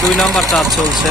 2 নাম্বার চাষ চলছে।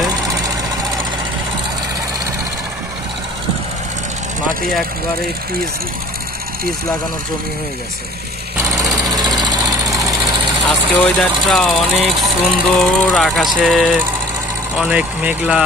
মাটি একবারে পিচ লাগানোর জমি হয়ে গেছে। আজকে ওয়েদারটা অনেক সুন্দর, আকাশে অনেক মেঘলা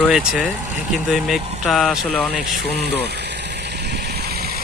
রয়েছে, কিন্তু এই মেঘটা আসলে অনেক সুন্দর।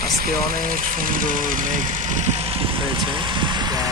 আজকে অনেক সুন্দর মেঘ হয়েছে, যা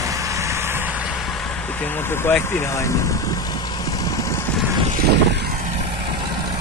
ইতিমধ্যে কয়েকদিন হয়নি।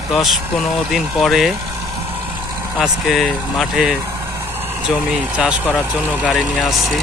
10-15 দিন পরে আজকে মাঠে জমি চাষ করার জন্য গাড়ি নিয়ে আসছি।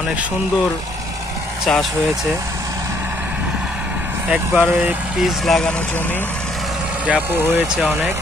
অনেক সুন্দর চাষ হয়েছে, একবারে পিচ লাগানো জমি, গ্যাপও হয়েছে অনেক।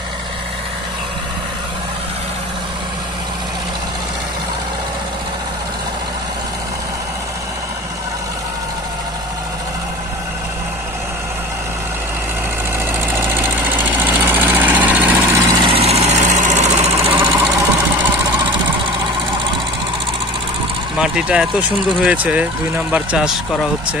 মাটিটা এত সুন্দর হয়েছে, 2 নাম্বার চাষ করা হচ্ছে,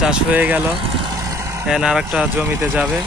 চাষ হয়ে গেল, আর একটা জমিতে যাবে।